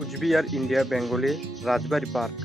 Cooch Behar India Bengali রাজবাড়ি park.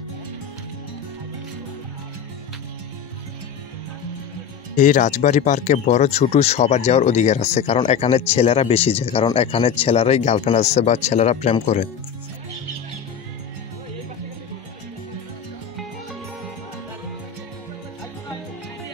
এই রাজবাড়ি পার্কে বড় ছোট সবার যাওয়ার অধিকার আছে, কারণ এখানে ছেলেরা বেশি যায়, কারণ এখানে ছেলেরাই গার্লফ্রেন্ড আছে বা ছেলেরা প্রেম করে।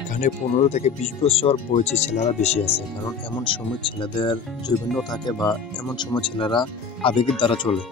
এখানে 15 থেকে 20 বছর বয়সী ছেলেরা বেশি আছে, কারণ এমন সময় ছেলেদের জৈবন্য থাকে বা এমন সময় ছেলেরা আবেগের দ্বারা চলে।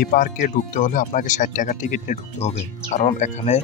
এই পার্কে ঢুকতে হলে আপনাকে 60 টাকা টিকিট নিয়ে ঢুকতে হবে, কারণ এখানে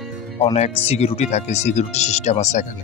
অনেক সিকিউরিটি থাকে, সিকিউরিটি সিস্টেম আছে এখানে।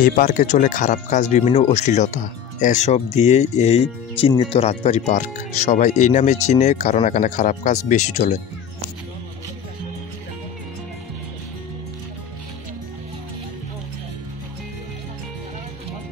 এই পার্কে চলে খারাপ কাজ, বিভিন্ন অশ্লীলতা, এসব দিয়েই এই চিহ্নিত রাজবাড়ি পার্ক। সবাই এই নামে চিনে, কারণ এখানে খারাপ কাজ বেশি চলে।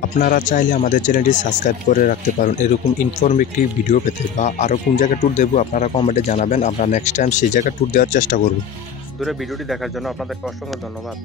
আপনারা চাইলে আমাদের চ্যানেলটি সাবস্ক্রাইব করে রাখতে পারেন এরকম ইনফরমেটিভ ভিডিও পেতে, বা আরও কোন জায়গায় ট্যুর দেবো আপনারা কমেন্টে জানাবেন, আমরা নেক্সট টাইম সেই জায়গায় ট্যুর দেওয়ার চেষ্টা করব। দূরে ভিডিওটি দেখার জন্য আপনাদেরকে অসংখ্য ধন্যবাদ।